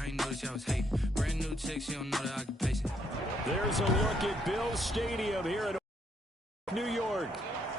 I ain't noticed y'all was hating. Brand new chicks, you don't know that I can pace it. There's a look at Bills Stadium here in New York.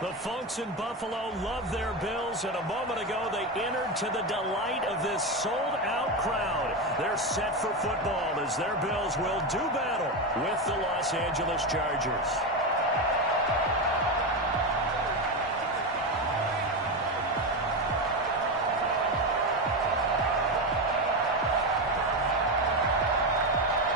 The folks in Buffalo love their Bills, and a moment ago they entered to the delight of this sold-out crowd. They're set for football as their Bills will do battle with the Los Angeles Chargers.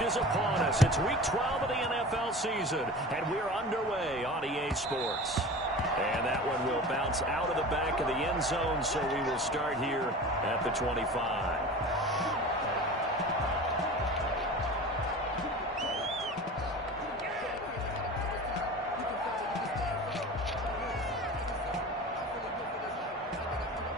Is upon us. It's week 12 of the NFL season, and we're underway on EA Sports. And that one will bounce out of the back of the end zone, so we will start here at the 25.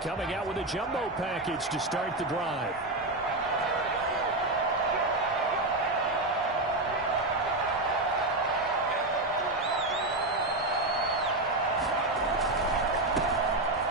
Coming out with a jumbo package to start the drive.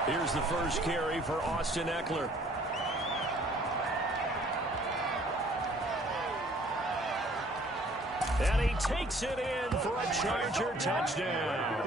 Here's the first carry for Austin Eckler. And he takes it in for a Charger touchdown.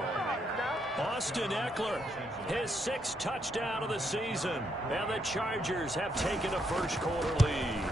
Austin Eckler, his 6th touchdown of the season, and the Chargers have taken a first-quarter lead.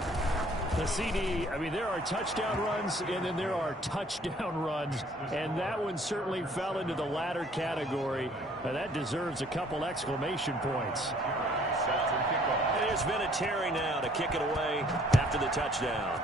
The CD, I mean, there are touchdown runs, and then there are touchdown runs, and that one certainly fell into the latter category. Now, that deserves a couple exclamation points. There's been a Terry now to kick it away after the touchdown.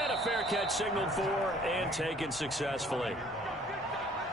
And a fair catch signaled for and taken successfully.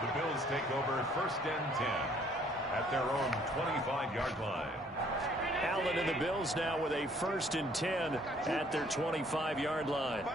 The Bills take over 1st and 10 at their own 25-yard line. Allen and the Bills now with a 1st and 10 at their 25-yard line.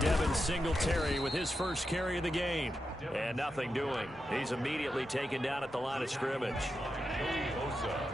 Devin Singletary with his first carry of the game. And nothing doing. He's immediately taken down at the line of scrimmage.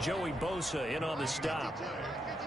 Joey Bosa in on the stop.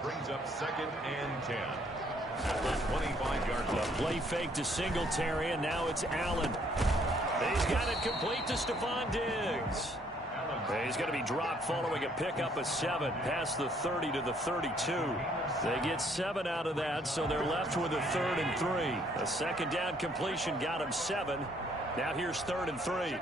Brings up 2nd and 10. At the 25-yard line. Play fake to Singletary, and now it's Allen. He's got it complete to Stephon Diggs. He's going to be dropped following a pickup of 7 past the 30 to the 32. They get 7 out of that, so they're left with a 3rd and 3. A 2nd down completion got him 7. Now here's 3rd and 3.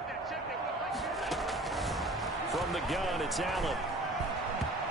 From the gun, it's Allen.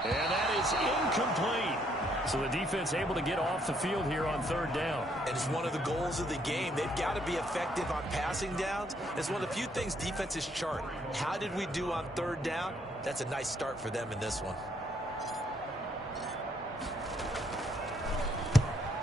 And that is incomplete. So the defense able to get off the field here on 3rd down. And it's one of the goals of the game. They've got to be effective on passing downs. It's one of the few things defenses chart. How did we do on 3rd down? That's a nice start for them in this one.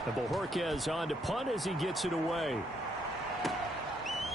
And Bojorquez on to punt as he gets it away.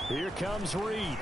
Here comes Reed.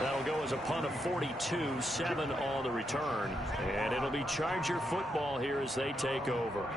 That'll go as a punt of 42, 7 on the return. And it'll be Charger football here as they take over.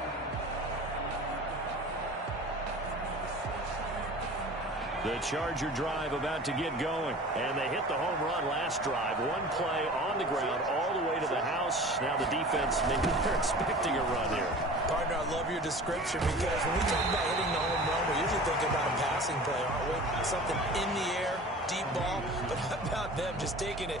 The Charger drive about to get going. And they hit the home run last drive. One play on the ground all the way to the house. Now the defense, maybe they're expecting a run here. Partner, I love your description because when we talk about hitting the home run, we usually think about a passing play, aren't we? Something in the air, deep ball. But how about them just taking it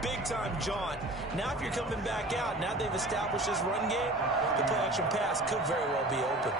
big-time jaunt? Now if you're coming back out, now they've established this run game, the play-action pass could very well be open.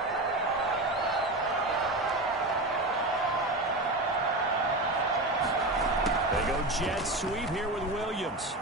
They go jet sweep here with Williams.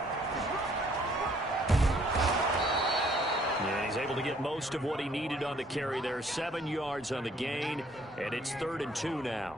Yeah, he's able to get most of what he needed on the carry there. 7 yards on the gain, and it's 3rd and 2 now.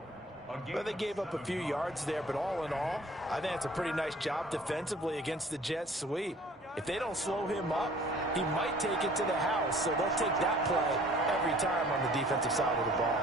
Well, they gave up a few yards there, but all in all, I think it's a pretty nice job defensively against the jet sweep. If they don't slow him up, he might take it to the house, so they'll take that play every time on the defensive side of the ball.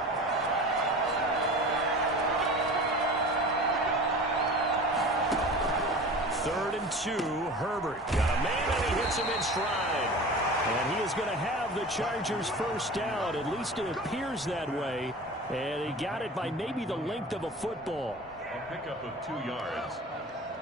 Third and 2, Herbert. Got a man, and he hits him in stride. And he is going to have the Chargers first down. At least it appears that way And he got it by maybe the length of a football. A pickup of 2 yards.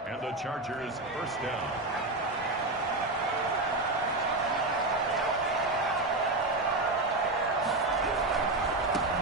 And the Chargers first down.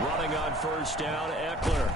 Running on first down, Eckler.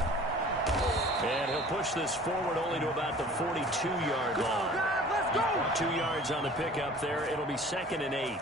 And he'll push this forward only to about the 42-yard line. Let's go! 2 yards on the pickup there. It'll be 2nd and 8.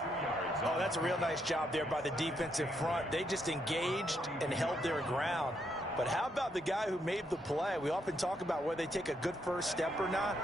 Oh, that's a real nice job there by the defensive front. They just engaged and held their ground. But how about the guy who made the play? We often talk about whether they take a good first step or not.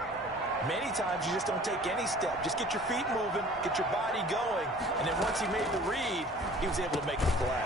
Many times you just don't take any step. Just get your feet moving, get your body going, and then once he made the read, he was able to make the play.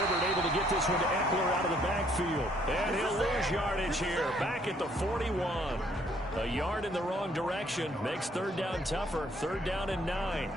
Herbert able to get this one to Eckler out of the backfield. And he'll lose yardage here, back at the 41. A yard in the wrong direction makes third down tougher. 3rd down and 9.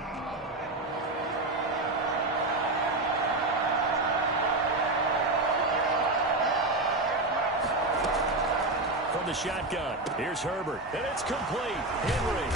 From the shotgun, here's Herbert, and it's complete. Henry,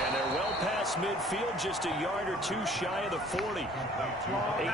and they're well past midfield, just a yard or 2 shy of the 40.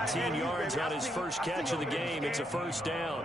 18 yards on his first catch of the game. It's a first down.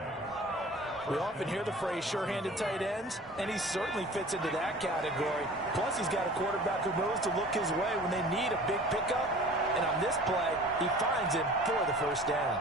We often hear the phrase sure-handed tight ends, and he certainly fits into that category. Plus, he's got a quarterback who knows to look his way when they need a big pickup. And on this play, he finds him for the first down.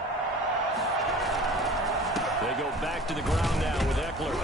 They go back to the ground now with Eckler.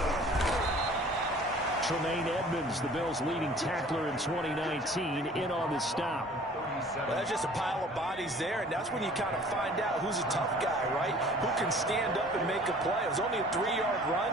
Tremaine Edmonds, the Bills' leading tackler in 2019, in on the stop. Well, that's just a pile of bodies there, and that's when you kind of find out who's a tough guy, right? Who can stand up and make a play. It was only a 3-yard run,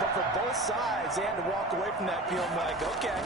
but for both sides, they had to walk away from that feeling like, okay,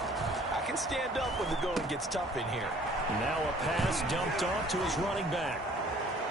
I can stand up when the going gets tough in here. Now a pass dumped off to his running back.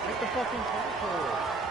Make the fucking tackle.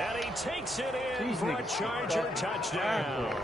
And he takes it in for a Charger touchdown.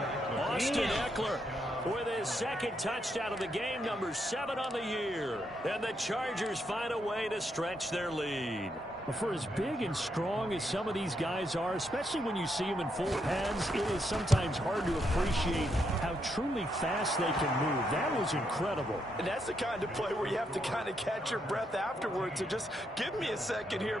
Austin Eckler with his 2nd touchdown of the game, number 7 on the year. And the Chargers find a way to stretch their lead. For as big and strong as some of these guys are, especially when you see them in full pads, it is sometimes hard to appreciate how truly fast they can move. That was incredible. And that's the kind of play where you have to kind of catch your breath afterwards. So just give me a second here,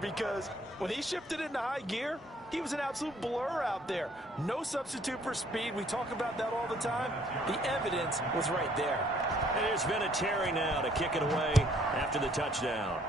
because when he shifted into high gear, he was an absolute blur out there. No substitute for speed. We talk about that all the time. The evidence was right there. And there's been a Terry now to kick it away after the touchdown.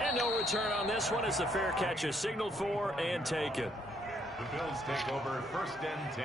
And no return on this one as the fair catch is signaled for and taken. The Bills take over 1st and 10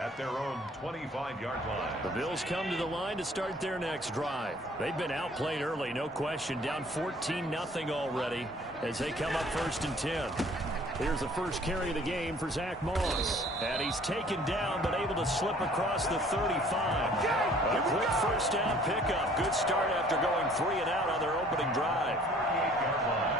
at their own 25-yard line. The Bills come to the line to start their next drive. They've been outplayed early, no question. Down 14-0 already as they come up 1st and 10. Here's the first carry of the game for Zach Moss. And he's taken down but able to slip across the 35. A quick first down pickup. Good start after going 3 and out on their opening drive. 38-yard line.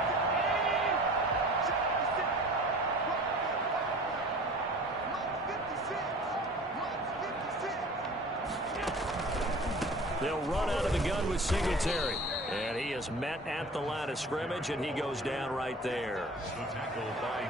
They'll run out of the gun with Singletary. And he is met at the line of scrimmage, and he goes down right there.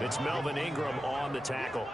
It's Melvin Ingram on the tackle.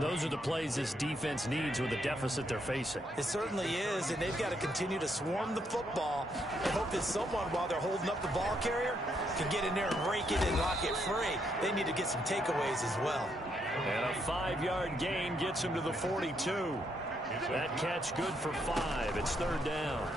Those are the plays this defense needs with the deficit they're facing. It certainly is, and they've got to continue to swarm the football and hope that someone, while they're holding up the ball carrier, can get in there and rake it and lock it free. They need to get some takeaways as well. And a 5-yard gain gets him to the 42. That catch good for 5. It's 3rd down.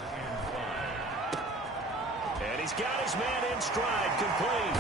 And he's got his man in stride, complete.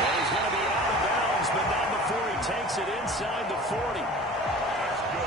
And he's going to be out of bounds, but not before he takes it inside the 40.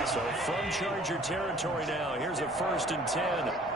So from Charger territory now, here's a 1st and 10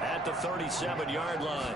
at the 37-yard line.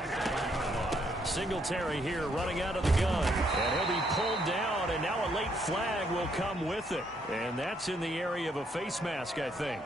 Singletary here running out of the gun. And he'll be pulled down, and now a late flag will come with it. And that's in the area of a face mask, I think.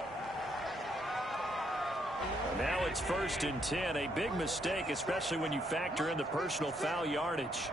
Now it's 1st and 10. A big mistake, especially when you factor in the personal foul yardage.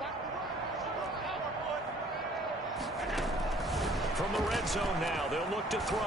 From the red zone now, they'll look to throw.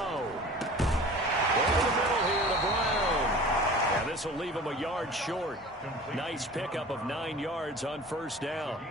Over the middle here to Brown. And this will leave him a yard short. Nice pickup of 9 yards on 1st down.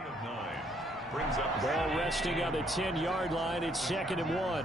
Ball resting on the 10-yard line. It's 2nd and 1.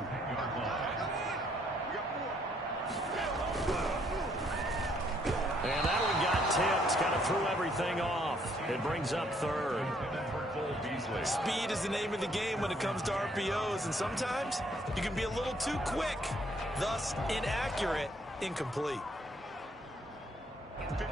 And that one got tipped. Got to threw everything off. It brings up third. Speed is the name of the game when it comes to RPOs, and sometimes you can be a little too quick, thus inaccurate, incomplete.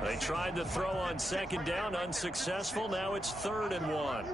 They tried to throw on second down, unsuccessful. Now it's 3rd and 1.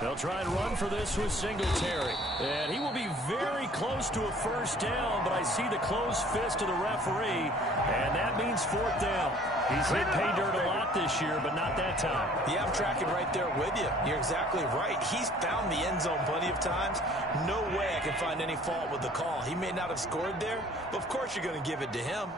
They'll try and run for this with Singletary. And he will be very close to a first down, but I see the closed fist of the referee, and that means 4th down. He's hit pay dirt a lot this year, but not that time. Yeah, I'm tracking right there with you. You're exactly right. He's found the end zone plenty of times. No way I can find any fault with the call. He may not have scored there, but of course you're going to give it to him.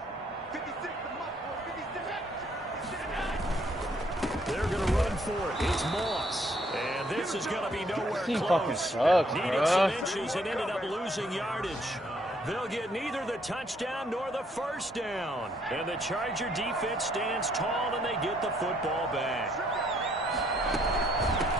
They're going to run for it. It's Moss. And this is going to be nowhere He close. fucking sucks, Needed some inches and ended up losing yardage. They'll get neither the touchdown nor the first down. And the Charger defense stands tall, and they get the football back.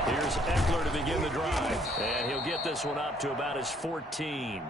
Here's Eckler to begin the drive. And he'll get this one up to about his 14.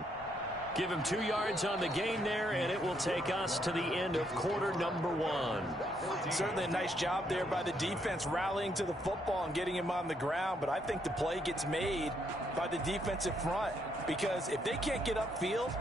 Give him 2 yards on the gain there, and it will take us to the end of quarter number 1. Certainly a nice job there by the defense rallying to the football and getting him on the ground, but I think the play gets made by the defensive front, because if they can't get upfield,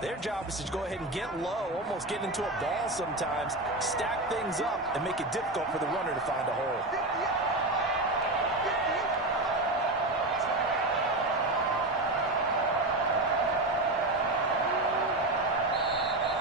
their job is to go ahead and get low, almost get into a ball sometimes, stack things up, and make it difficult for the runner to find a hole.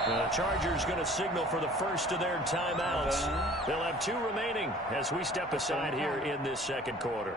The Chargers going to signal for the first of their timeouts. They'll have 2 remaining as we step aside here in this second quarter.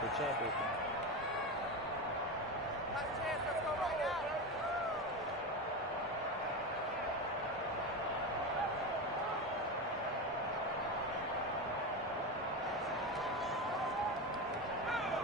Good job, baby.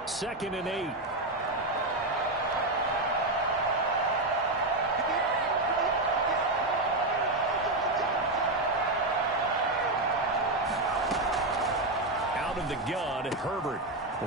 Second and 8. Out of the gun, Herbert.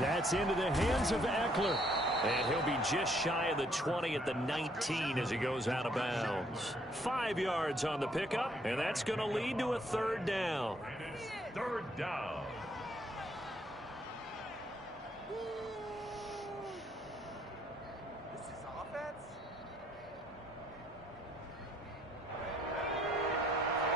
That's into the hands of Eckler. And he'll be just shy of the 20 at the 19 as he goes out of bounds. 5 yards on the pickup, and that's going to lead to a 3rd down. 3rd down.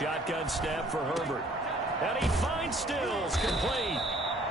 Shotgun snap for Herbert. And he finds Stills, complete.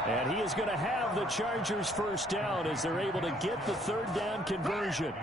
And he is going to have the Chargers first down as they're able to get the 3rd down conversion.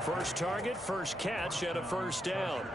First target, first catch, and a first down.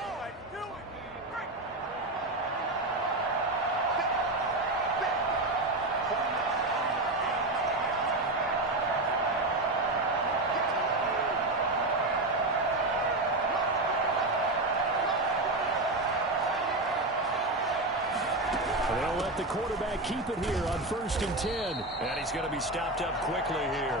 They'll let the quarterback keep it here on 1st and 10. And he's going to be stopped up quickly here.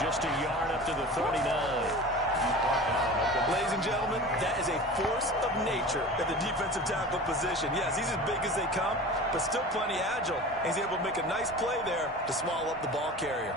Just a yard up to the 39. Ladies and gentlemen, that is a force of nature at the defensive tackle position. Yes, he's as big as they come, but still plenty agile. He's able to make a nice play there to swallow up the ball carrier.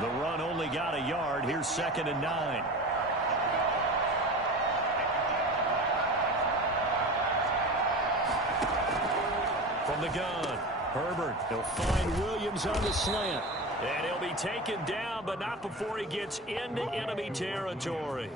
The run only got a yard. Here's 2nd and 9. From the gun, Herbert. He'll find Williams on the slant. And he'll be taken down, but not before he gets into enemy territory.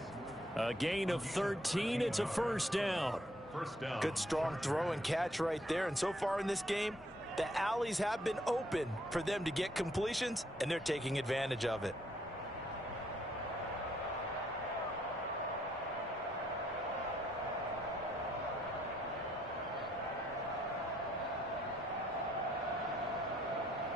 A gain of 13. It's a first down. First down. Good strong throw and catch right there. And so far in this game, the alleys have been open for them to get completions, and they're taking advantage of it.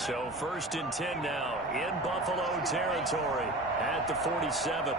So 1st and 10 now in Buffalo territory at the 47.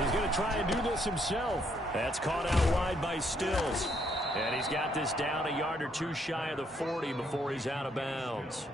He's going to try and do this himself. That's caught out wide by Stills. And he's got this down a yard or 2 shy of the 40 before he's out of bounds.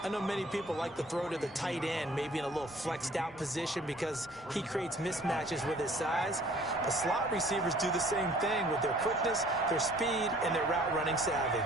I know many people like to throw to the tight end, maybe in a little flexed out position because he creates mismatches with his size. But slot receivers do the same thing with their quickness, their speed, and their route running savvy.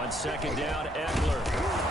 On second down, Eckler.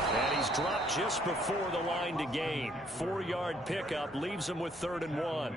And he's dropped just before the line to gain. 4-yard pickup leaves him with 3rd and 1.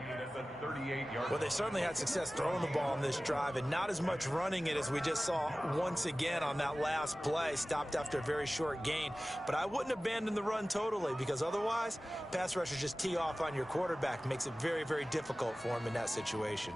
Well, they certainly had success throwing the ball on this drive, and not as much running it as we just saw once again on that last play. Stopped after a very short gain. But I wouldn't abandon the run totally, because otherwise, pass rushers just tee off on your quarterback. Makes it very, very difficult for him in that situation.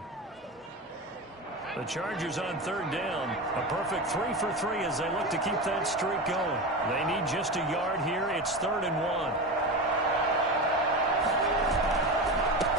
The Chargers on 3rd down. A perfect 3 for 3 as they look to keep that streak going. They need just a yard here. It's 3rd and 1.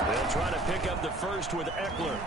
They'll try to pick up the first with Eckler.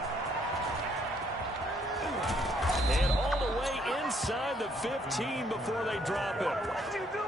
And all the way inside the 15 before they drop it.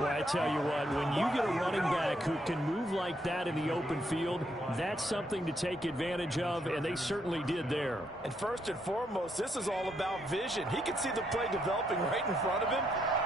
Well, I tell you what, when you get a running back who can move like that in the open field, that's something to take advantage of, and they certainly did there. And first and foremost, this is all about vision. He can see the play developing right in front of him,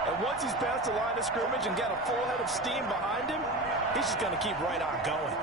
and once he's past the line of scrimmage and got a full head of steam behind him, he's just going to keep right on going.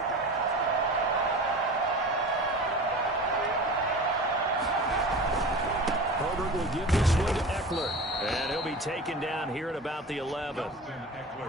Herbert will give this one to Eckler. And he'll be taken down here at about the 11.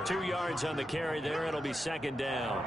2 yards on the carry there. It'll be 2nd down. A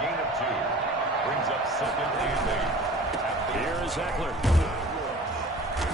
gain of 2 brings up 2nd and 8. Here is Eckler.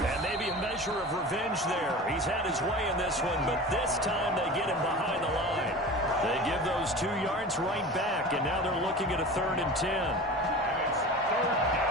And maybe a measure of revenge there. He's had his way in this one, but this time they get him behind the line. They give those 2 yards right back, and now they're looking at a 3rd and 10. And it's 3rd down.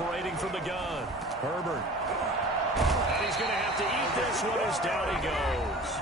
Operating from the gun, Herbert. And he's going to have to eat this one as down he goes.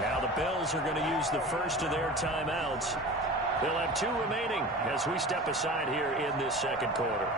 Now the Bills are going to use the first of their timeouts. They'll have 2 remaining as we step aside here in this 2nd quarter.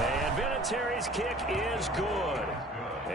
And Vinatieri's kick is good.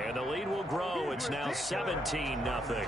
And the lead will grow. It's now 17-0.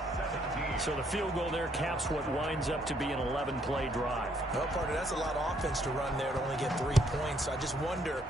So the field goal there caps what winds up to be an 11-play drive. Well, partner, that's a lot of offense to run there to only get 3 points. So I just wonder,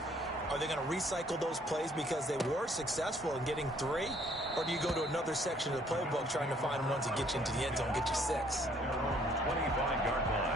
are they going to recycle those plays because they were successful in getting 3? Or do you go to another section of the playbook trying to find ones that get you into the end zone, get you 6? 25-yard line.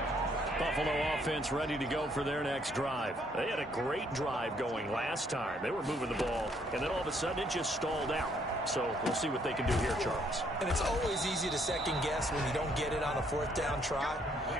Buffalo offense ready to go for their next drive. They had a great drive going last time. They were moving the ball, and then all of a sudden it just stalled out. So we'll see what they can do here, Charles. And it's always easy to second guess when you don't get it on a 4th down try.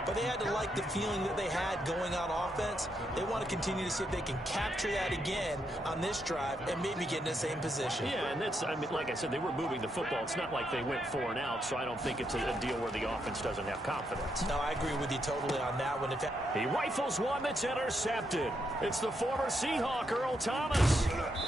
But they had to like the feeling that they had going on offense. They want to continue to see if they can capture that again on this drive and maybe get in the same position. Yeah, and that's, I mean, like I said, they were moving the football. It's not like they went 4 and out, so I don't think it's a deal where the offense doesn't have confidence. No, I agree with you totally on that one. He rifles one that's intercepted. It's the former Seahawk, Earl Thomas.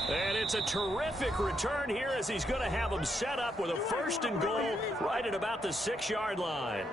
And it's a terrific return here as he's going to have him set up with a 1st and goal right at about the 6-yard line.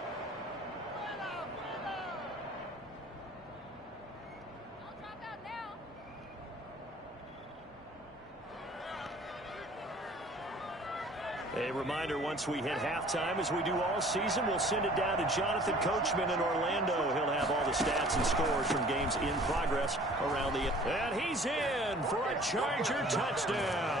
A reminder, once we hit halftime, as we do all season, we'll send it down to Jonathan Coachman in Orlando. He'll have all the stats and scores from games in progress around the... And he's in for a Charger touchdown.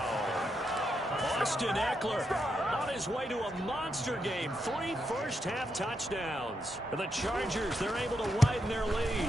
Austin Eckler on his way to a monster game. 3 first-half touchdowns. And the Chargers, they're able to widen their lead.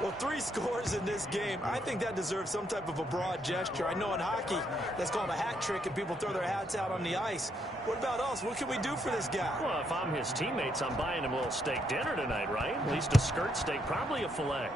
Well, 3 scores in this game. I think that deserves some type of a broad gesture. I know in hockey, that's called a hat trick, and people throw their hats out on the ice. What about us? What can we do for this guy? Well, if I'm his teammates, I'm buying him a little steak dinner tonight, right? At least a skirt steak, probably a filet.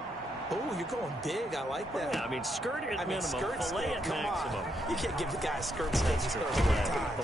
Oh, you're going big. I like that. Yeah, I mean, skirt at minimum, skirt filet steak, at come maximum. on. You can't give the guy a skirt steak. That's true.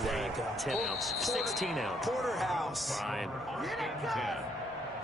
There you go. 10 ounce, 16 ounce. Porterhouse. Fine. 10.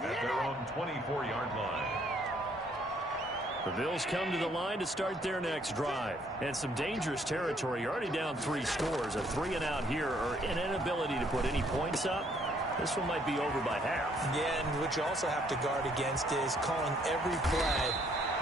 at their own 24-yard line. The Bills come to the line to start their next drive. And some dangerous territory. You're already down 3 scores. A 3-and-out here, or an inability to put any points up. This one might be over by half. Yeah, and what you also have to guard against is calling every play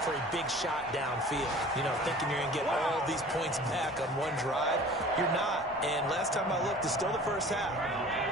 for a big shot downfield. You know, thinking you're going to get all these points back on one drive. You're not. And last time I looked, it's still the first half.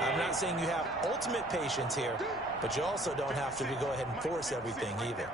I'm not saying you have ultimate patience here, but you also don't have to go ahead and force everything either.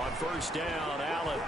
On first down, Allen.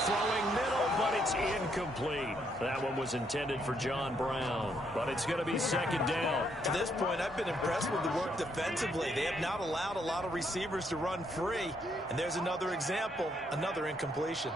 Throwing middle, but it's incomplete. That one was intended for John Brown, but it's going to be second down. To this point, I've been impressed with the work defensively. They have not allowed a lot of receivers to run free. And there's another example, another incompletion.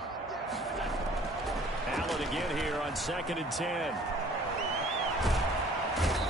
Allen again here on 2nd and 10.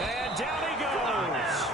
And down he goes.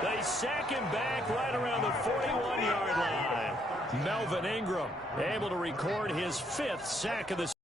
They sack him back right around the 41-yard line. Melvin Ingram able to record his 5th sack of the season.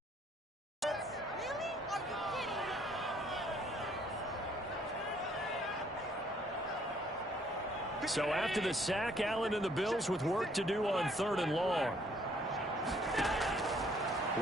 So after the sack, Allen and the Bills with work to do on 3rd and long.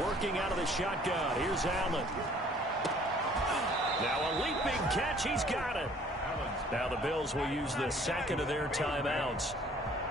Working out of the shotgun. Here's Allen. Now a leaping catch. He's got it. Now the Bills will use the second of their timeouts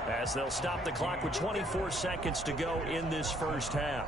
as they'll stop the clock with 24 seconds to go in this first half.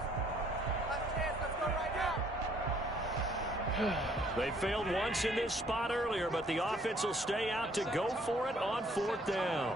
They failed once in this spot earlier, but the offense will stay out to go for it on 4th down.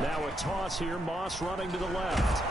Now a toss here. Moss running to the left.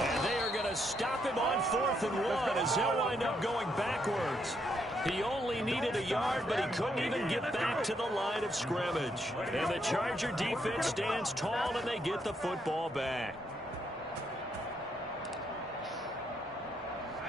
And they are going to stop him on 4th and 1 as they'll wind up going backwards. He only needed a yard, but he couldn't even get back to the line of scrimmage. And the Charger defense stands tall, and they get the football back.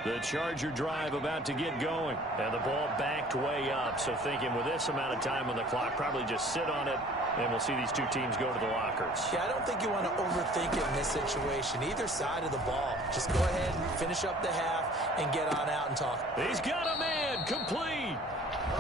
The Charger drive about to get going. And the ball backed way up. So thinking with this amount of time on the clock, probably just sit on it, and we'll see these two teams go to the lockers. Yeah, I don't think you want to overthink it in this situation. Either side of the ball. Just go ahead and finish up the half and get on out and talk. He's got a man. Complete.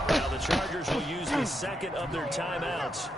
Now the Chargers will use the second of their timeouts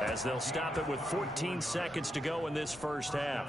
as they'll stop it with 14 seconds to go in this first half.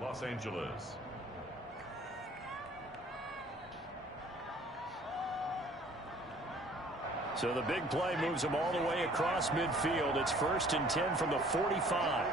Los Angeles. So the big play moves them all the way across midfield. It's 1st and 10 from the 45.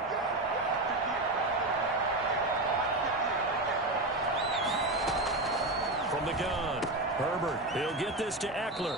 From the gun, Herbert. He'll get this to Eckler.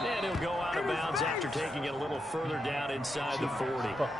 And he'll go out of bounds after taking it a little further down inside the 40. Out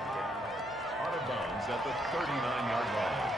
of bounds at the 39-yard line.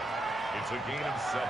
It's a gain of 7.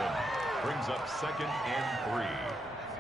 Brings up 2nd and 3.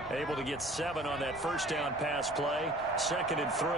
Able to get 7 on that first down pass play. 2nd and 3.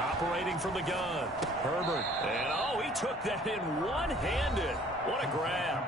Operating from the gun. Herbert. And oh, he took that in one-handed. What a grab.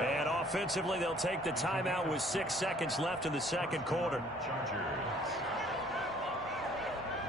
And offensively, they'll take the timeout with 6 seconds left in the second quarter.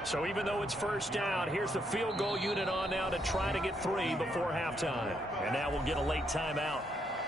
So even though it's first down, here's the field goal unit on now to try to get 3 before halftime. And now we'll get a late timeout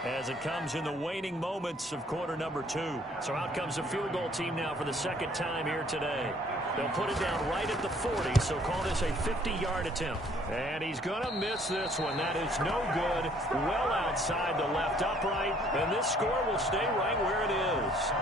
as it comes in the waning moments of quarter number 2. So out comes the field goal team now for the second time here today. They'll put it down right at the 40, so call this a 50-yard attempt. And he's going to miss this one. That is no good. Well outside the left upright, and this score will stay right where it is.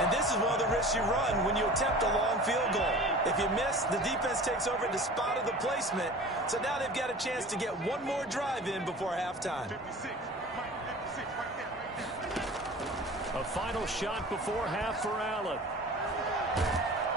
And this is one of the risks you run when you attempt a long field goal. If you miss, the defense takes over the spot of the placement. So now they've got a chance to get one more drive in before halftime. A final shot before half for Allen.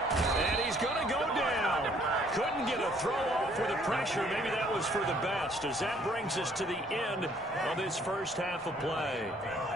And he's going to go down. Couldn't get a throw off with the pressure. Maybe that was for the best, as that brings us to the end of this first half of play.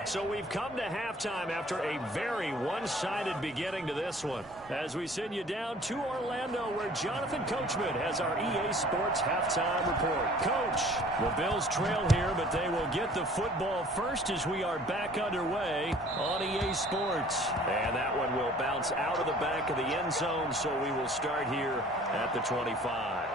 So we've come to halftime after a very one-sided beginning to this one, as we send you down to Orlando, where Jonathan Coachman has our EA Sports halftime report. Coach, the Bills trail here, but they will get the football first as we are back underway on EA Sports. And that one will bounce out of the back of the end zone, so we will start here at the 25.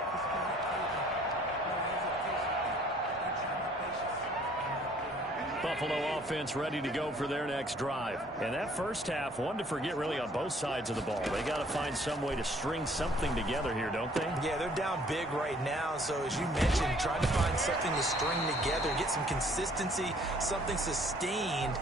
Buffalo offense ready to go for their next drive. And that first half, one to forget really on both sides of the ball. They got to find some way to string something together here, don't they? Yeah, they're down big right now. So as you mentioned, trying to find something to string together, get some consistency, something sustained,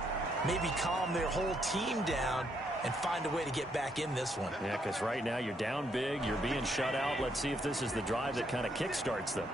maybe calm their whole team down and find a way to get back in this one. Yeah, because right now you're down big, you're being shut out. Let's see if this is the drive that kind of kickstarts them.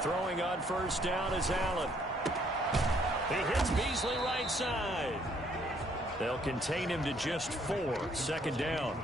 Throwing on first down is Allen. He hits Beasley right side. They'll contain him to just 4. Second down.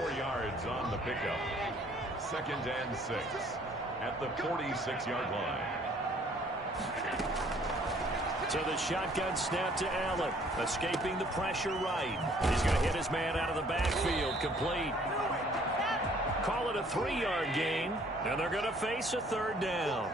4 yards on the pickup. 2nd and 6 at the 46-yard line. So the shotgun snap to Allen. Escaping the pressure right. He's going to hit his man out of the backfield. Complete. Call it a 3-yard gain, and they're going to face a 3rd down.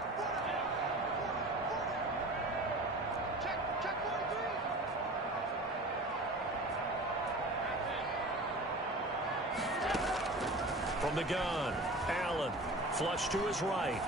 From the gun, Allen, flush to his right.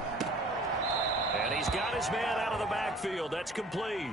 And he's got his man out of the backfield. That's complete.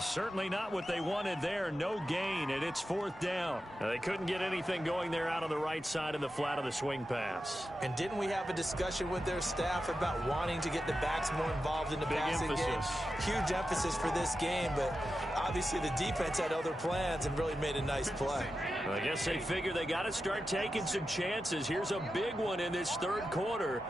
Certainly not what they wanted there. No gain, and it's 4th down. Now, they couldn't get anything going there out on the right side in the flat of the swing pass. And didn't we have a discussion with their staff about wanting to get the backs more involved in the passing game? Huge emphasis for this game, but obviously the defense had other plans and really made a nice play. Well, I guess they figure they got to start taking some chances. Here's a big one in this 3rd quarter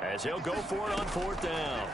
as he'll go for it on 4th down.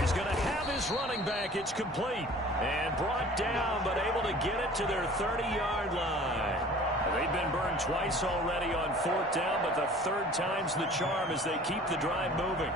He's going to have his running back. It's complete and brought down, but able to get it to their 30-yard line. They've been burned twice already on 4th down, but the 3rd time's the charm as they keep the drive moving.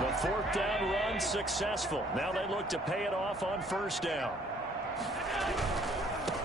The 4th down run successful. Now they look to pay it off on 1st down.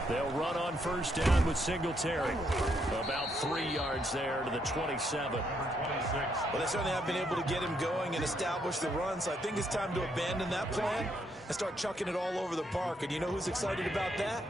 They'll run on 1st down with Singletary. About 3 yards there to the 27. Well, they certainly have been able to get him going and establish the run, so I think it's time to abandon that plan and start chucking it all over the park. And you know who's excited about that?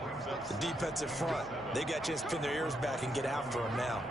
The defensive front. They got a chance to pin their ears back and get after him now.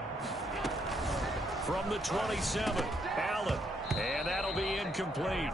From the 27, Allen. And that'll be incomplete.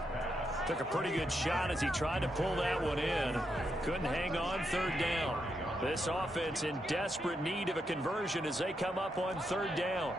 Took a pretty good shot as he tried to pull that one in. Couldn't hang on 3rd down. This offense in desperate need of a conversion as they come up on 3rd down.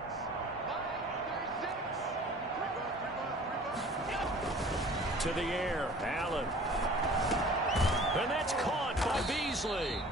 To the air, Allen. And that's caught by Beasley.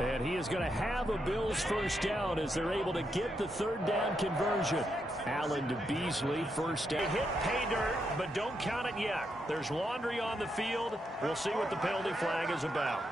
And he is going to have a Bills 1st down as they're able to get the 3rd down conversion. Allen to Beasley, 1st down. They hit pay dirt, but don't count it yet. There's laundry on the field. We'll see what the penalty flag is about.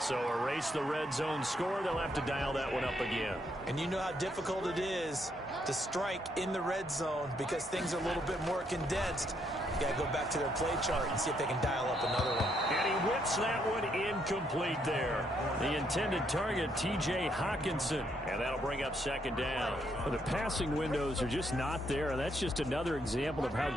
So erase the red zone score. They'll have to dial that one up again. And you know how difficult it is to strike in the red zone because things are a little bit more condensed. You got to go back to their play chart and see if they can dial up another one. And he whips that one incomplete there. The intended target, T.J. Hawkinson. And that'll bring up 2nd down. Well, the passing windows are just not there. And that's just another example of how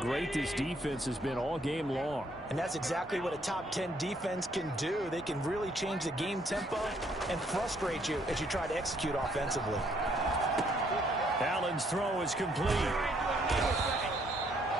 great this defense has been all game long. And that's exactly what a top 10 defense can do. They can really change the game tempo and frustrate you as you try to execute offensively. Allen's throw is complete.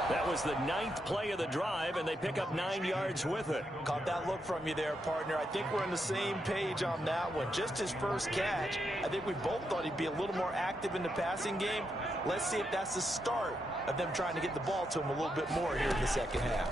That was the 9th play of the drive, and they pick up 9 yards with it. Caught that look from you there, partner. I think we're on the same page on that one. Just his first catch. I think we both thought he'd be a little more active in the passing game. Let's see if that's the start of them trying to get the ball to him a little bit more here in the 2nd half.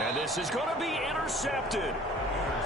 And this is going to be intercepted.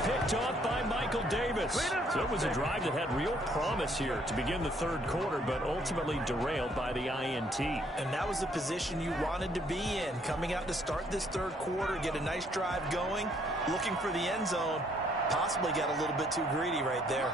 Picked off by Michael Davis. So it was a drive that had real promise here to begin the 3rd quarter, but ultimately derailed by the INT. And that was the position you wanted to be in. Coming out to start this 3rd quarter, get a nice drive going, looking for the end zone. Possibly got a little bit too greedy right there.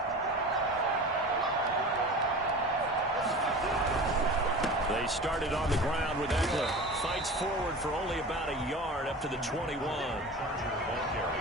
They started on the ground with Eckler. Fights forward for only about a yard up to the 21.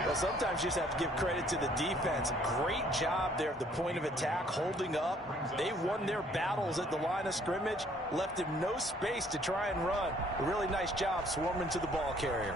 Well, sometimes you just have to give credit to the defense. Great job there at the point of attack, holding up. They won their battles at the line of scrimmage, left him no space to try and run. A really nice job swarming to the ball carrier.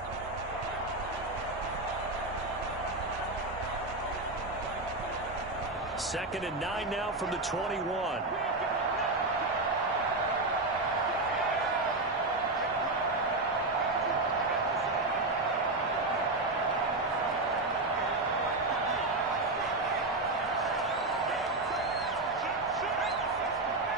2nd and 9 now from the 21.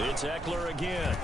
It's Eckler again.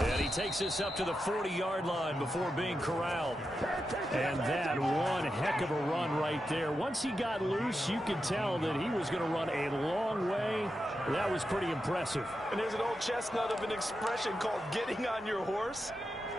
And he takes this up to the 40-yard line before being corralled. And that one heck of a run right there. Once he got loose, you could tell that he was going to run a long way. That was pretty impressive. And there's an old chestnut of an expression called getting on your horse.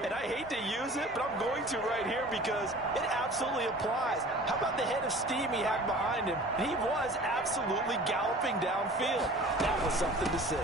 And I hate to use it, but I'm going to right here because it absolutely applies. How about the head of steam he had behind him? He was absolutely galloping downfield. That was something to see.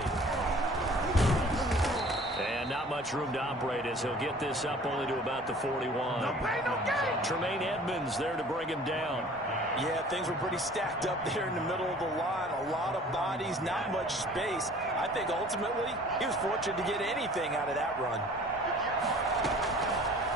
And not much room to operate as he'll get this up only to about the 41. No pain, no gain. Tremaine Edmonds there to bring him down. Yeah, things were pretty stacked up there in the middle of the line. A lot of bodies, not much space. I think ultimately he was fortunate to get anything out of that run.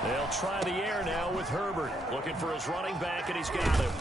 They'll try the air now with Herbert. Looking for his running back, and he's got him.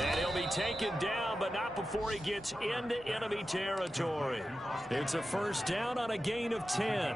And he'll be taken down, but not before he gets into enemy territory. It's a first down on a gain of 10.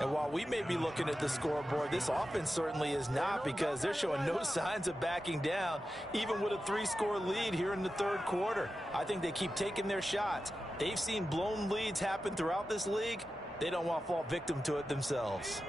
And while we may be looking at the scoreboard, this offense certainly is not, because they're showing no signs of backing down, even with a 3-score lead here in the third quarter. I think they keep taking their shots. They've seen blown leads happen throughout this league. They don't want to fall victim to it themselves.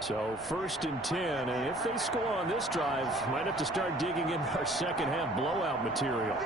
So 1st and 10, and if they score on this drive, might have to start digging in our second half blowout material.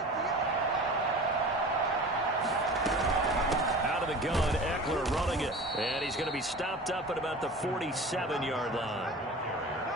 Out of the gun, Eckler running it, and he's going to be stopped up at about the 47-yard line.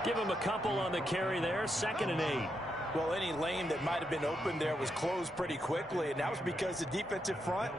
Give him a couple on the carry there, 2nd and 8. Well, any lane that might have been open there was closed pretty quickly, and that was because the defensive front,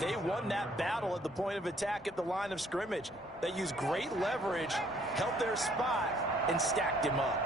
they won that battle at the point of attack at the line of scrimmage. They used great leverage, held their spot, and stacked him up.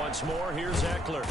Once more, here's Eckler.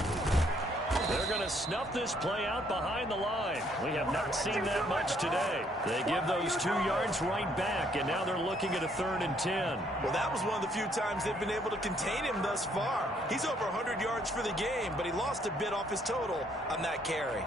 They're going to snuff this play out behind the line. We have not seen that much today. They give those 2 yards right back, and now they're looking at a 3rd and 10. Well, that was one of the few times they've been able to contain him thus far. He's over 100 yards for the game, but he lost a bit off his total on that carry.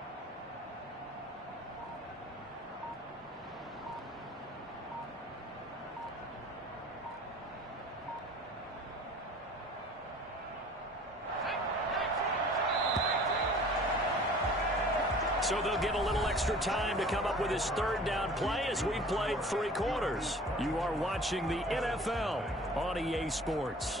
So they'll get a little extra time to come up with his 3rd down play as we played 3 quarters. You are watching the NFL on EA Sports.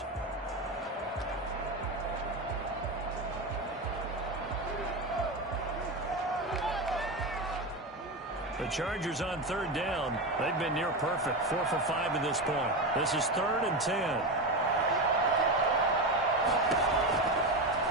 The Chargers on 3rd down. They've been near perfect, 4 for 5 at this point. This is 3rd and 10.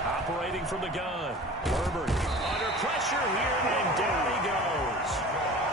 Operating from the gun. Herbert under pressure here, and down he goes.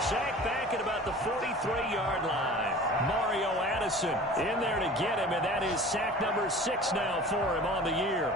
Sacked back at about the 43-yard line. Mario Addison in there to get him, and that is sack number 6 now for him on the year.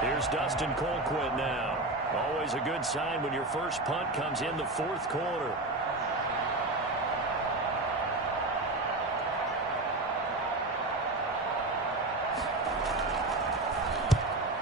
Here's Dustin Colquitt now. Always a good sign when your first punt comes in the 4th quarter.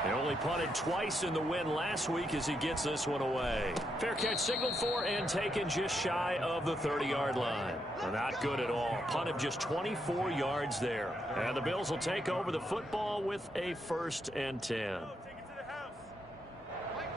They only punted twice in the win last week as he gets this one away. Fair catch signaled for and taken just shy of the 30-yard line. Not good at all. Punt of just 24 yards there. And the Bills will take over the football with a 1st and 10.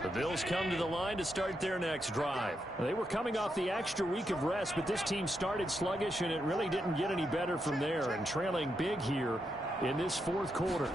The Bills come to the line to start their next drive. They were coming off the extra week of rest, but this team started sluggish, and it really didn't get any better from there, and trailing big here in this 4th quarter.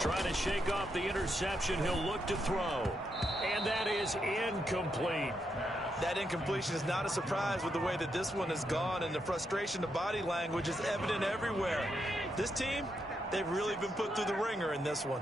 Trying to shake off the interception, he'll look to throw. And that is incomplete. That incompletion is not a surprise with the way that this one has gone, and the frustration, the body language is evident everywhere. This team, they've really been put through the ringer in this one.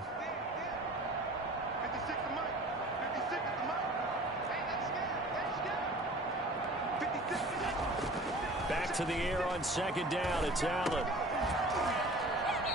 to the air on second down. It's Allen.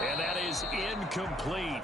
And that is incomplete.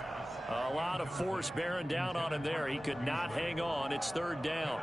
A lot of force bearing down on him there. He could not hang on. It's third down.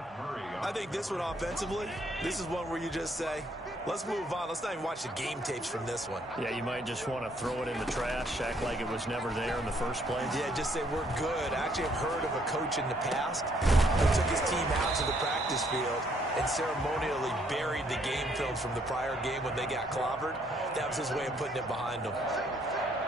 I think this one offensively, this is one where you just say, let's move on. Let's not even watch the game tapes from this one. Yeah, you might just want to throw it in the trash, act like it was never there in the first place. Yeah, just say we're good. I actually have heard of a coach in the past who took his team out to the practice field and ceremonially buried the game films from the prior game when they got clobbered. That was his way of putting it behind them.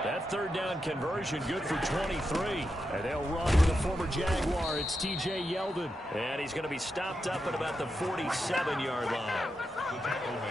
That third down conversion good for 23. And they'll run with a former Jaguar. It's T.J. Yeldon. And he's going to be stopped up at about the 47-yard line.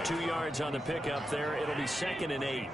2 yards on the pickup there. It'll be 2nd and 8.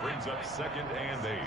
Brings up 2nd and 8.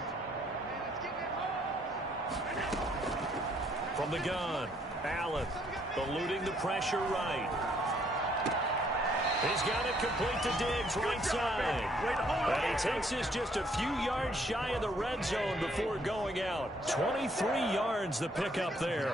From the gun, Allen eluding the pressure right. He's got it complete to Diggs, right side. And he takes this just a few yards shy of the red zone before going out. 23 yards the pickup there.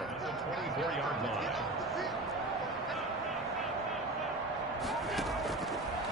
24-yard line.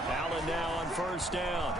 Allen now on first down.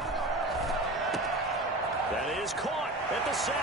That is caught at the 7.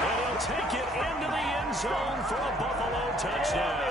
And he'll take it into the end zone for a Buffalo touchdown.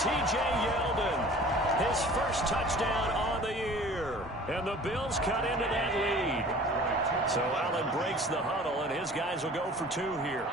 T.J. Yeldon. His first touchdown on the year. And the Bills cut into that lead. So Allen breaks the huddle, and his guys will go for 2 here.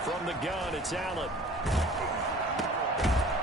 From the gun, it's Allen.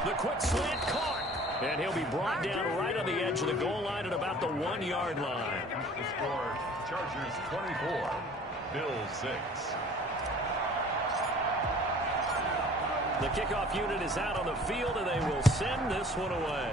The quick slant caught. And he'll be brought down right on the edge of the goal line at about the 1-yard line. The score, Chargers 24, Bills 6. The kickoff unit is out on the field, and they will send this one away.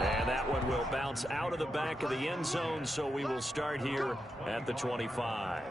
And that one will bounce out of the back of the end zone, so we will start here at the 25.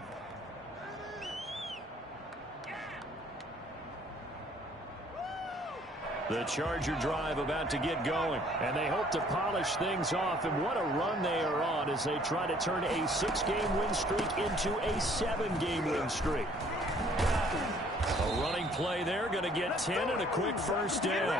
The Charger drive about to get going, and they hope to polish things off, and what a run they are on as they try to turn a 6-game win streak into a 7-game win streak. A running play there, going to get 10 and a quick first down.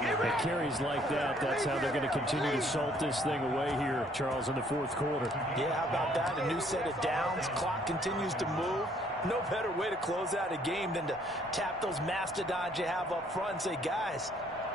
It carries like that. That's how they're going to continue to salt this thing away here, Charles, in the fourth quarter. Yeah, how about that? A new set of downs. Clock continues to move. No better way to close out a game than to tap those mastodons you have up front and say, guys,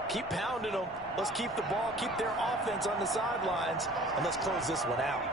keep pounding them. Let's keep the ball, keep their offense on the sidelines, and let's close this one out.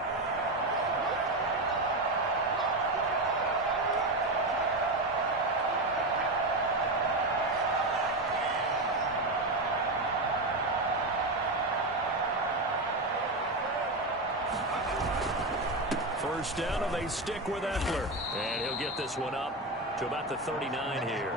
First down, and they stick with Eckler. And he'll get this one up to about the 39 here.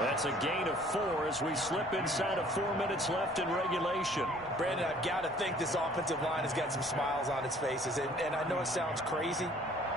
That's a gain of 4 as we slip inside of 4 minutes left in regulation. Brandon, I've got to think this offensive line has got some smiles on its faces. And I know it sounds crazy,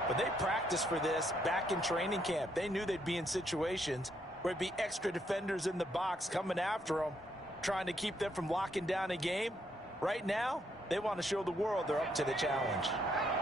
but they practiced for this back in training camp. They knew they'd be in situations where it'd be extra defenders in the box coming after them, trying to keep them from locking down a game. Right now, they want to show the world they're up to the challenge.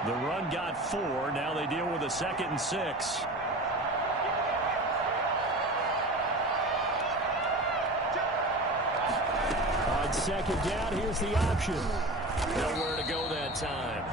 The run got 4. Now they deal with a 2nd and 6. On second down, here's the option. Nowhere to go that time.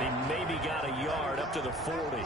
He maybe got a yard up to the 40.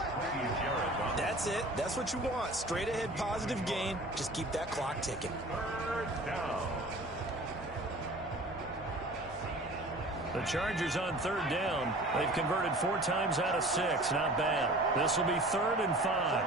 That's it. That's what you want. Straight ahead positive gain. Just keep that clock ticking. Third down. The Chargers on third down. They've converted 4 times out of 6. Not bad. This will be 3rd and 5.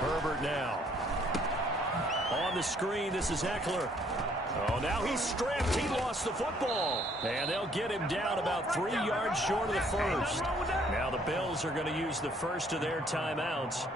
Herbert now. On the screen, this is Eckler. Oh, now he's stripped. He lost the football. And they'll get him down about 3 yards short of the first. Now the Bills are going to use the first of their timeouts.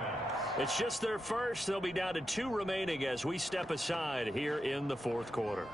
It's just their first. They'll be down to 2 remaining as we step aside here in the fourth quarter.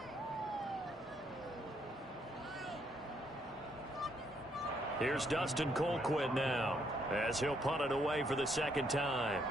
Here's Dustin Colquitt now as he'll punt it away for the 2nd time.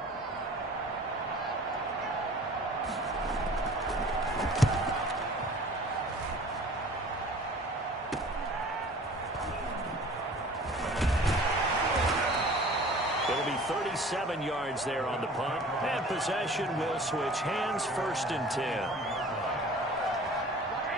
7 yards there on the punt. And possession will switch hands, 1st and 10.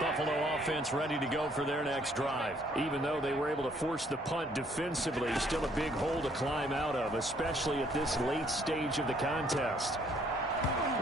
Buffalo offense ready to go for their next drive. Even though they were able to force the punt defensively, still a big hole to climb out of, especially at this late stage of the contest.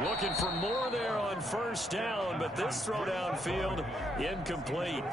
Looking for more there on 1st down, but this throw downfield incomplete.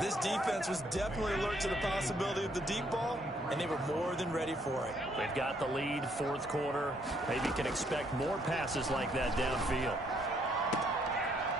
This defense was definitely alert to the possibility of the deep ball, and they were more than ready for it. They've got the lead, 4th quarter. Maybe can expect more passes like that downfield.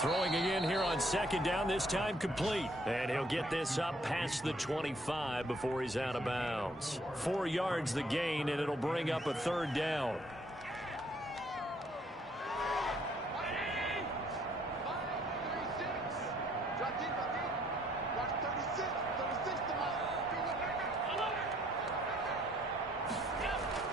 Throwing again here on 2nd down, this time complete. And he'll get this up past the 25 before he's out of bounds. 4 yards the gain, and it'll bring up a 3rd down.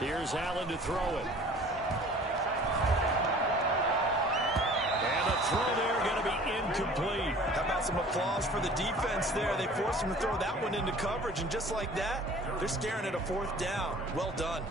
Here's Allen to throw it. And a throw there going to be incomplete. How about some applause for the defense there? They forced him to throw that one into coverage, and just like that, they're staring at a 4th down. Well done.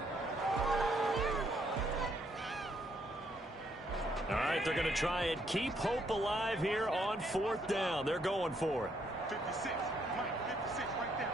All right, they're going to try and keep hope alive here on 4th down. They're going for it. 56. Mike, 56. Right there.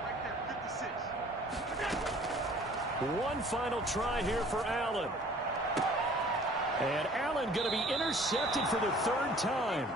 56. One final try here for Allen. And Allen going to be intercepted for the 3rd time.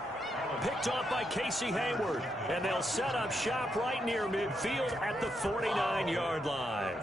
Picked off by Casey Hayward. And they'll set up shop right near midfield at the 49-yard line.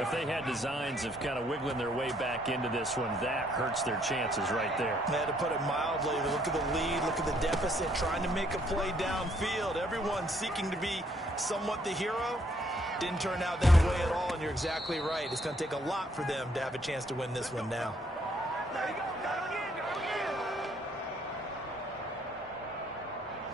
If they had designs of kind of wiggling their way back into this one, that hurts their chances right there. They had to put it mildly. Look at the lead. Look at the deficit. Trying to make a play downfield. Everyone seeking to be somewhat the hero. Didn't turn out that way at all, and you're exactly right. It's going to take a lot for them to have a chance to win this one now.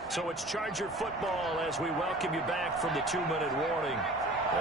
So it's Charger football as we welcome you back from the 2-minute warning.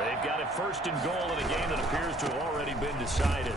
They've got it 1st and goal in a game that appears to have already been decided.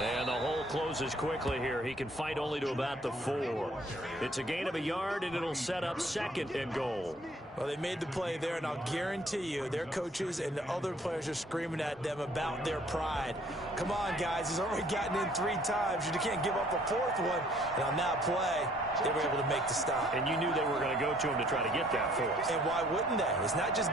And the hole closes quickly here. He can fight only to about the 4. It's a gain of a yard, and it'll set up 2nd and goal. Well, they made the play there, and I'll guarantee you their coaches and the other players are screaming at them about their pride. Come on, guys. He's already gotten in 3 times. You can't give up a 4th one. And on that play, they were able to make the stop. And you knew they were going to go to him to try to get that 4th. And why wouldn't they? It's not just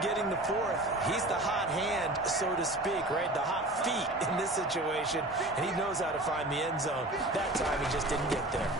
getting the 4th. He's the hot hand, so to speak, right? The hot feet in this situation. And he knows how to find the end zone. That time, he just didn't get there.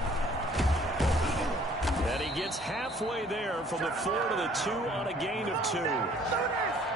And he gets halfway there from the 4 to the 2 on a gain of 2.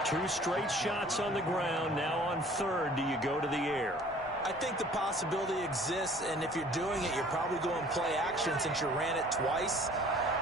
2 straight shots on the ground. Now on 3rd, do you go to the air? I think the possibility exists, and if you're doing it, you're probably going play action since you ran it twice.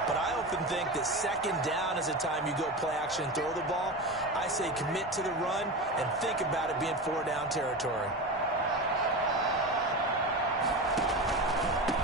But I often think that 2nd down is a time you go play action and throw the ball. I say commit to the run and think about it being 4-down territory.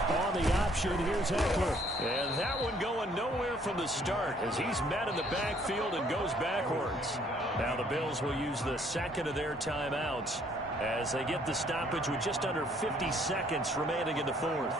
On the option, here's Eckler. And that one going nowhere from the start as he's met in the backfield and goes backwards. Now the Bills will use the 2nd of their timeouts as they get the stoppage with just under 50 seconds remaining in the 4th.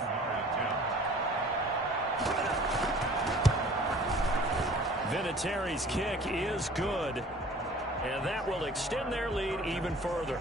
Vinatieri's kick is good, and that will extend their lead even further.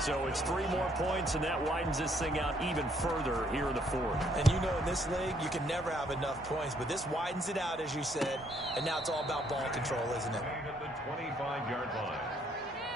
So it's 3 more points, and that widens this thing out even further here in the 4th. And you know, in this league, you can never have enough points, but this widens it out, as you said, and now it's all about ball control, isn't it? At the 25-yard line,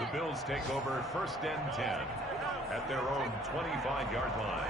the Bills take over 1st and 10 at their own 25-yard line.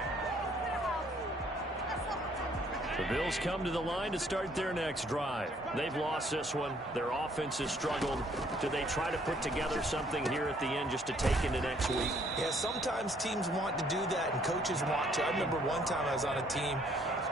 The Bills come to the line to start their next drive. They've lost this one. Their offense has struggled. Do they try to put together something here at the end just to take into next week? Yeah, sometimes teams want to do that and coaches want to. I remember one time I was on a team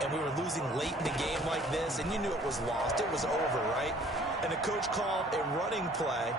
and we were losing late in the game like this, and you knew it was lost. It was over, right? And the coach called a running play.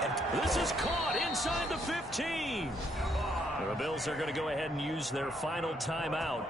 And this is caught inside the 15. The Bills are going to go ahead and use their final timeout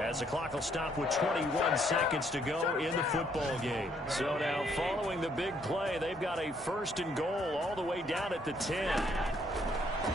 as the clock will stop with 21 seconds to go in the football game. So now following the big play, they've got a 1st and goal all the way down at the 10.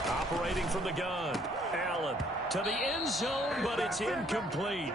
Operating from the gun, Allen to the end zone, but it's incomplete.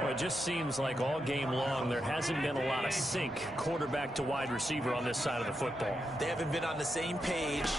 Well, it just seems like all game long there hasn't been a lot of sync quarterback to wide receiver on this side of the football. They haven't been on the same page.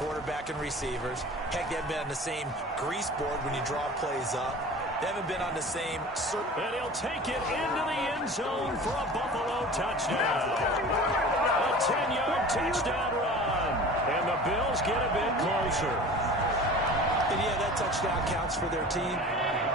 quarterback and receivers. Heck, they haven't been on the same grease board when you draw plays up. They haven't been on the same circle. And he'll take it into the end zone for a Buffalo touchdown. A 10-yard touchdown run. And the Bills get a bit closer. And yeah, that touchdown counts for their team,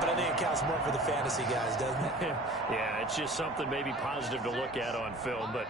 but I think it counts more for the fantasy guys, doesn't it? Yeah, it's just something maybe positive to look at on film, but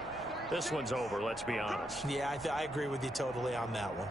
this one's over, let's be honest. Yeah, I agree with you totally on that one.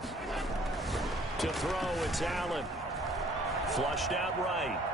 To throw, it's Allen. Flushed out right.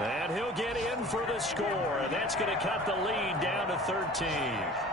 And he'll get in for the score, and that's going to cut the lead down to 13.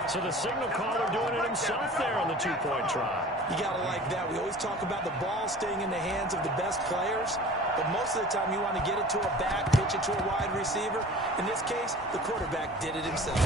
So the signal caller doing it himself there on the two-point try. You got to like that. We always talk about the ball staying in the hands of the best players, but most of the time you want to get it to a back, pitch it to a wide receiver. In this case, the quarterback did it himself.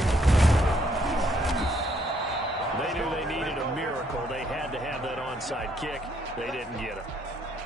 They knew they needed a miracle. They had to have that onside kick. They didn't get it.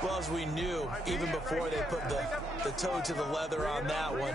Well, as we knew, even before they put the toe to the leather on that one,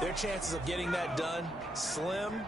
their chances of getting that done, slim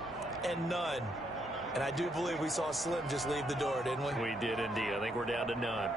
and none. And I do believe we saw Slim just leave the door, didn't we? We did indeed. I think we're down to none.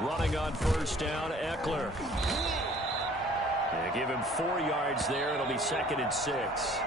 Running on first down, Eckler. They give him 4 yards there. It'll be 2nd and 6.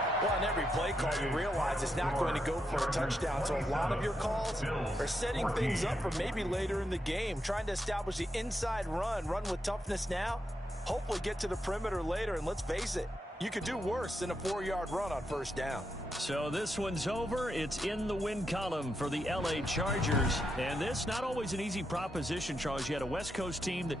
Well, on every play call, you realize it's not going to go for a touchdown. So a lot of your calls are setting things up for maybe later in the game, trying to establish the inside run with toughness now, hopefully get to the perimeter later. And let's face it, you could do worse than a 4-yard run on first down. So this one's over. It's in the win column for the L.A. Chargers. And this, not always an easy proposition, Charles. You had a West Coast team that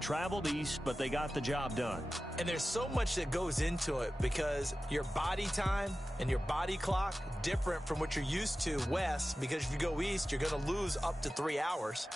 traveled east, but they got the job done. And there's so much that goes into it because your body time and your body clock different from what you're used to west, because if you go east, you're going to lose up to 3 hours.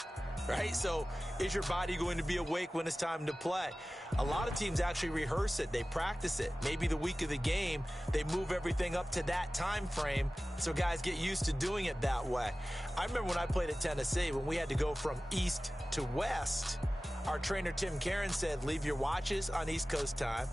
Right? So is your body going to be awake when it's time to play? A lot of teams actually rehearse it. They practice it. Maybe the week of the game, they move everything up to that time frame so guys get used to doing it that way. I remember when I played at Tennessee, when we had to go from east to west, our trainer Tim Karen said, leave your watches on East Coast time.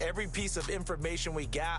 Every piece of information we got